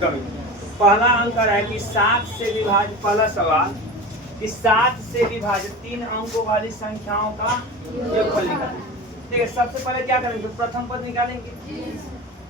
कभी पहला अंक है कि 7 से विभाजित, पहला सवाल कि 7 से विभाजित 3 अंकों वाली संख्याओं का योगफल निकालें। ठीक है, सबसे पहले क्या करेंगे, प्रथम पद निकालेंगे।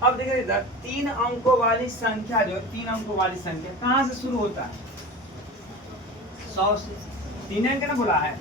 अब देखिए इधर 3 अंकों वाली संख्या जो 3 अंकों वाली संख्या कहाँ से शुरू होता है? 100 से। 3 अंक ना बोला है,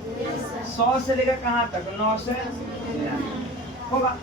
100 से लेकर कहाँ तक? 9 से 99 होगा।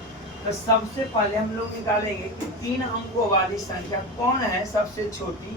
तो सबसे पहले हम लोग निकालेंगे कि 3 अंकों वाली संख्या कौन है सबसे छोटी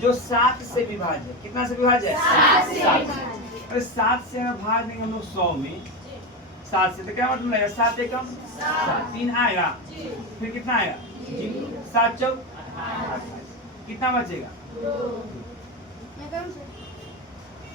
जो 7 से विभाज्य है। कितना से विभाज्य है? 7 से। अरे 7 से अगर भाग देंगे हम लोग 100 में 7 से, तो क्या मतलब लगेगा? 7 एकम 7, 3 आएगा, फिर कितना आएगा? 7 चौक 28, कितना बचेगा? 2।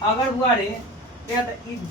अगर हुआ रे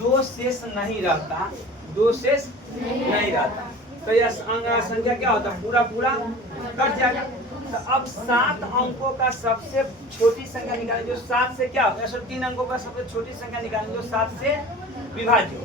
दो शेष नहीं रहता, 2 शेष नहीं रहता, तो यह संख्या क्या होता है? पूरा पूरा कट जाएगा। तो अब 7 अंकों का सबसे छोटी संख्या निकालें जो 7 से क्या होगा? 3 अंकों का सबसे छोटी संख्या निकालें जो 7 से विभाज्य हो।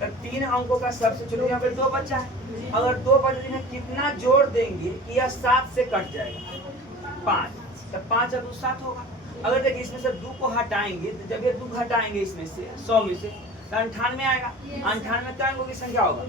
तो 3 अंकों का सबसे छोटी, यहाँ पे 2 बचा है। अगर 2 बचे में कितना जोड़ देंगे कि यह 7 से कट जाएगा? 5। तो 5 और 2 7 होगा। अगर देखिए इसमें से 2 को हटाएंगे, तो जब ये 2 घटाएंगे इसमें से 100 में से, तो 98 आएगा। 98 क्या अंकों की संख्या होगा?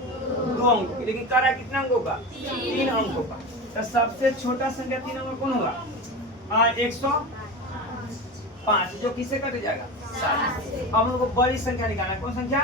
2 अंकों की। लेकिन कर रहा है कितना अंकों का? 3 अंकों का। तो सबसे छोटा संख्या 3 अंकों कौन होगा? 105, जो किससे कट जाएगा? 7। अब हम लोग को बड़ी संख्या निकालना है। कौन संख्या?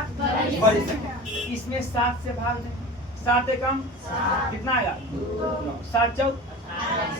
बड़ी संख्या। इसमें 7 से भाग दें, 7 एकम कितना आएगा? 9, 7 चौक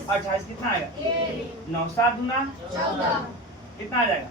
28, कितना आएगा? 9, 7 दूना 14, कितना आ जाएगा?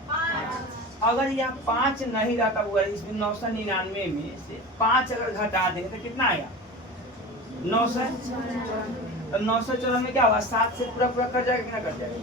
अगर यह 5 नहीं रहता हुआ इसमें 999 में से 5 अगर घटा देंगे तो कितना आएगा? 900। तो 994 में क्या होगा? 7 से पूरा पूरा कट जाएगा कि ना कट जाएगा?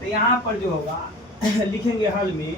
तो यहाँ पर जो होगा लिखेंगे हल में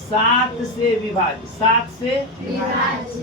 7 से विभाज्य, 7 से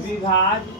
विभाज्य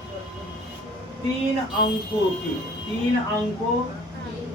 3 अंकों की, 3 अंकों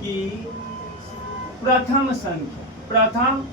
की प्रथम संख्या, प्रथम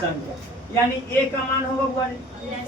संख्या यानी a का मान होगा बुआ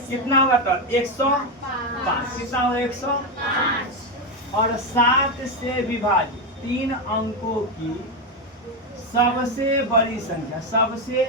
कितना होगा? तो 105। कितना होगा? 105। और 7 से विभाजित 3 अंकों की सबसे बड़ी संख्या, सबसे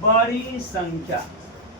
बड़ी संख्या,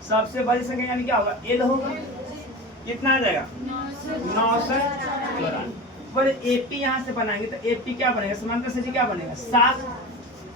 सबसे बड़ी संख्या यानी क्या होगा? l होगा। कितना आ जाएगा? 994। पर एपी यहाँ से बनाएंगे तो एपी क्या बनेगा? समांतर से क्या बनेगा? 7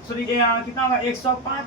सॉरी कितना होगा? 105।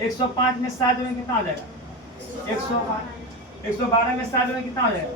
105 में 7 में कितना हो जाएगा? 105। 112 में 7 में कितना हो जाएगा?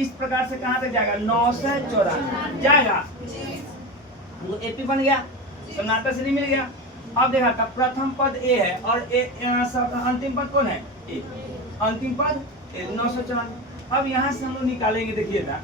इस प्रकार से कहाँ तक जाएगा? 994 जाएगा। वो एपी बन गया, समांतर से नहीं मिल गया। अब देखा था प्रथम पद ए है और अंतिम पद कौन है? ए। अंतिम पद 994। अब यहाँ से हम लोग निकालेंगे, देखिएगा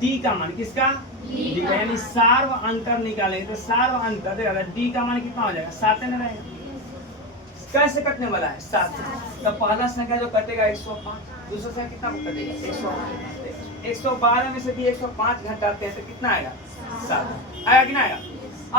डी का मान। किसका? डी का, यानी सार्व अंतर निकालेंगे तो सार्व अंतर देखा डी का मान कितना हो जाएगा? 7 न रहेगा। कैसे कटने वाला है? 7 से। तो पहला संख्या जो कटेगा 105, दूसरा संख्या कितना कटेगा? 108। 112 में से भी 105 घटाते हैं तो कितना आएगा? 7 आएगा कि ना आएगा?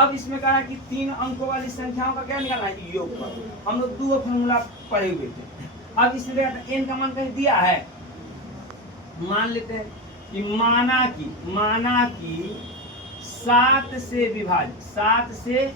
अब इसमें कहा कि 3 अंकों वाली संख्याओं का क्या निकालना है? योगफल। हम लोग 2 फॉर्मूला पढ़े हुए थे। अब इसमें देखा एन का मान कहीं दिया है, मान लेते हैं कि माना कि 7 से विभाज्य, 7 से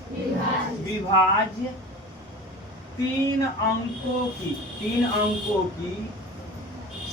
विभाज्य 3 अंकों की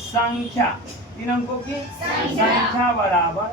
संख्या, 3 अंकों की संख्या बराबर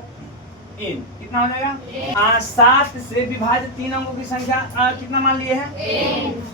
n। कितना हो जाएगा? 7 से विभाजित 3 अंकों की संख्या कितना मान लिए हैं?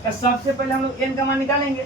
तो सबसे पहले हम लोग n का मान निकालेंगे।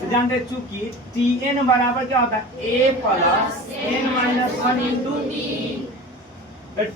तो जानते हैं चूंकि tn बराबर क्या होता है? a plus n minus 1 into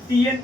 tn।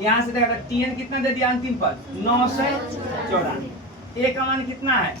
यहाँ से देखा tn कितना दे दिया? अंतिम पद 994। a का मान कितना है?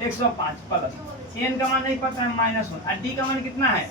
105 प्लस n का मान नहीं पता है -1 और d का मान कितना है?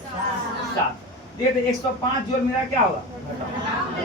7। देखते 105 जोड़ मेरा क्या होगा?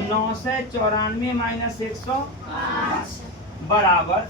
994 माइनस 105 बराबर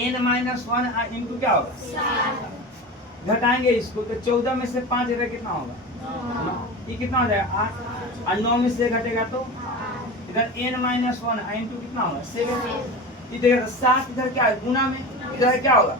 n माइनस 1 इंटू क्या होगा? घटाएंगे इसको तो 14 में से 5 घटे कितना होगा? ये कितना हो जाएगा? 8। और 9 में से घटेगा तो इधर n माइनस 1 इंटू कितना होगा? 7। इधर 7 इधर क्या है गुना में, इधर क्या होगा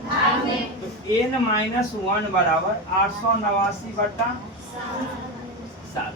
तो n-1 बराबर 889/7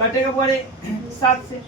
कटेगा बोले 7 से,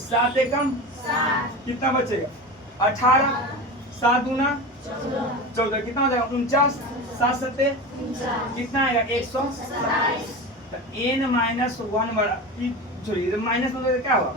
7 एकम कितना बचेगा 18, 7 दूना 14 कितना हो जाएगा 49, 7 सत्ते कितना आएगा 127। तो n-1 बड़ा छोड़िए माइनस में क्या होगा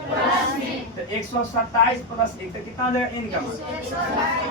तो 127 प्लस 1 तो कितना हो जाएगा n का मान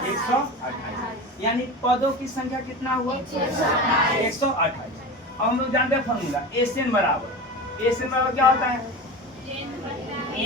128, यानी पदों की संख्या कितना हुआ 128। अब हम लोग जानते हैं फॉर्मूला Sn बराबर क्या होता है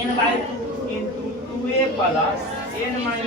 n/2 into 2a plus n-1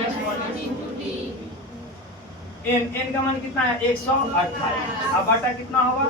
n का मान कितना है 128 अब बटा कितना होगा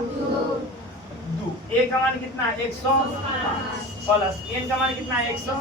2 a का मान कितना है 105 प्लस n का मान कितना है 100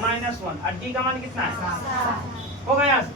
-1 और d का मान कितना है होगा यहाँ से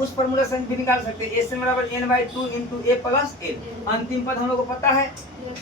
उस फॉर्मूला से भी निकाल सकते हैं Sn बराबर n/2 into a plus l। अंतिम पद हम लोग को पता है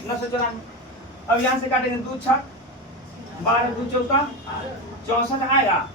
994। अब यहाँ से काटेंगे 2 छक 12 2 चौका 64 आएगा,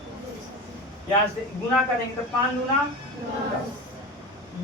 यहाँ से गुना करेंगे तो 5 गुना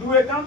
2 एकम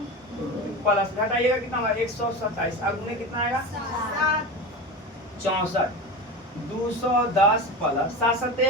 प्लस घटाइएगा कितना होगा 127 अब गुने कितना आएगा 64 210 प्लस 7 सत्ते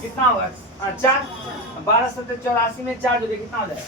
कितना होगा 4 12 सत्ते 84 में 4 जोड़िए कितना हो जाएगा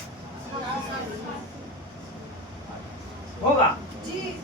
होगा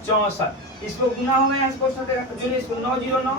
64। इसको गुना होगा यहाँ से क्वेश्चन देगा जो इसको 909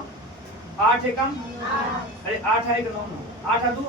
8 एकम अरे 8 है 9 8 2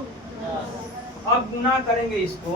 अब गुना करेंगे इसको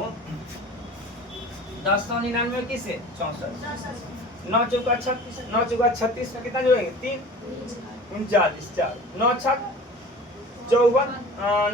1099 किसे 64 9 चौका 36 9 चौका 36 में कितना जोड़ेंगे 3 39 4 9 छक 54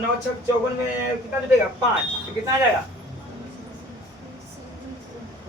9 छक 54 में कितना जुटेगा 5 तो कितना आ जाएगा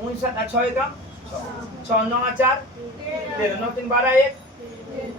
59 6 एकम 6 9 4 13 9 3 12 1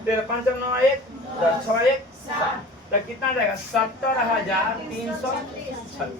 13 5 9 1 10 6 1 7 तो कितना आ जाएगा 70,336।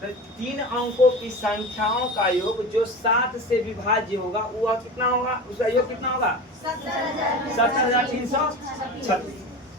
तो 3 अंकों की संख्याओं का योग जो 7 से विभाज्य होगा वह कितना होगा उसका योग कितना होगा 70,336।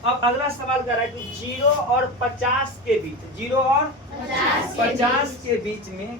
अब अगला सवाल कर रहा है कि 0 और 50 के बीच 0 और 50 के बीच में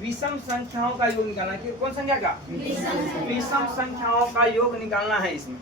विषम संख्याओं का योग निकालना है। कौन संख्या का विषम संख्याओं का योग निकालना है। इसमें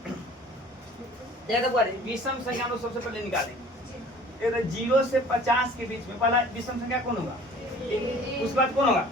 विषम संख्या हम सबसे पहले निकालेंगे 0 से 50 के बीच में पहला विषम संख्या कौन होगा उसके बाद कौन होगा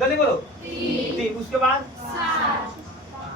जल्दी बोलो 3 उसके बाद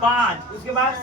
5 उसके बाद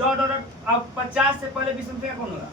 9 अब 50 से पहले विषम संख्या कौन होगा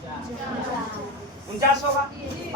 49 होगा।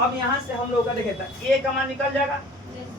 अब यहाँ से हम लोग का देखे था a का मान निकल जाएगा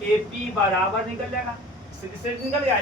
AP बराबर निकल जाएगा निकल गया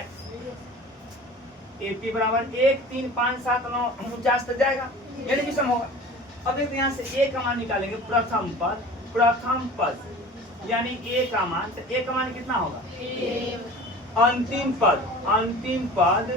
AP बराबर 1 3 5 7 9 49 तक जाएगा यानी विषम होगा। अब देखते यहाँ से a का मान निकालेंगे प्रथम पद यानी a का मान तो a का मान कितना होगा अंतिम पद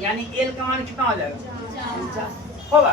यानी l का मान कितना हो जाएगा होगा।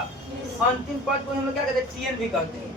अंतिम पद को हम लोग क्या कहते हैं TN भी कहते हैं।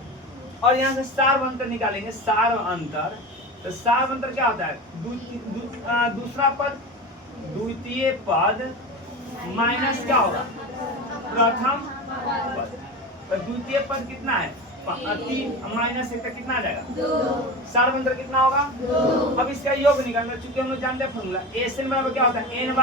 और यहाँ से सार्व अंतर निकालेंगे सार्व अंतर तो सार्व अंतर क्या होता है दूसरा पद द्वितीय पद माइनस क्या होगा प्रथम पद। तो द्वितीय पद कितना है 3 माइनस 1 तक कितना आ जाएगा 2। सार्व अंतर कितना होगा अब इसका योग निकालना चूंकि हम लोग जानते हैं फॉर्मूला Sn बराबर क्या होता है n/2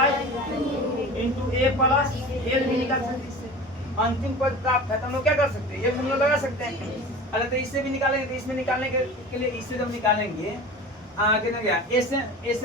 into a plus l भी निकाल सकते हैं। अंतिम पद प्राप्त है तो हम लोग क्या कर सकते हैं ये हम लोग लगा सकते हैं। अगर तो इससे भी निकालेंगे तो इसमें निकालने के लिए इससे जब निकालेंगे कितना गया Sn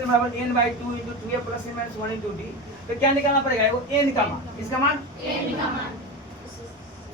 बराबर n/2 into 2a plus n-1 into d तो क्या निकालना पड़ेगा वो n का मान इसका मान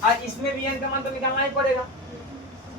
और इसमें भी n का मान तो निकालना ही पड़ेगा।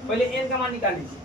पहले n का मान निकाल लीजिए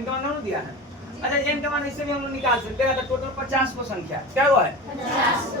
n का मान कौन दिया है अच्छा n का मान इससे भी हम लोग निकाल सकते हैं। तो टोटल 50 को संख्या क्या हुआ है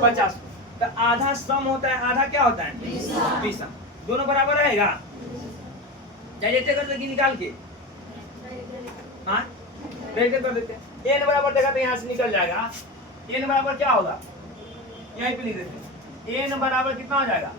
50 तो आधा सम होता है आधा क्या होता है विषम दोनों बराबर रहेगा चाहिए कर देंगे निकाल के हाँ कर देते n बराबर देखा तो यहाँ से निकल जाएगा n बराबर क्या होगा यहीं पे लिख देते हैं n बराबर कितना हो जाएगा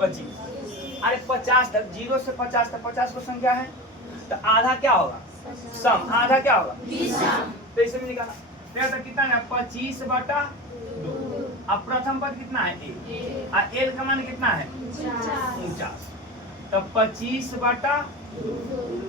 25। अरे 50 तक 0 से 50 तक 50 को संख्या है तो आधा क्या होगा सम आधा क्या होगा तो इसे भी निकाला तो कितना है 25/2। अब प्रथम पद कितना है a और l का मान कितना है 49 तो 25/2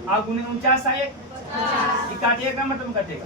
अब गुने 49 आए, ये काटिएगा मतलब कटेगा।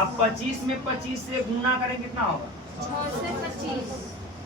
अब 25 में 25 से गुना करें कितना होगा?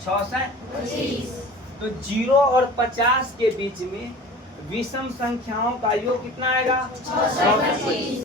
6 से 25। तो 0 और 50 के बीच में विषम संख्याओं का योग कितना आएगा? 6 से 25।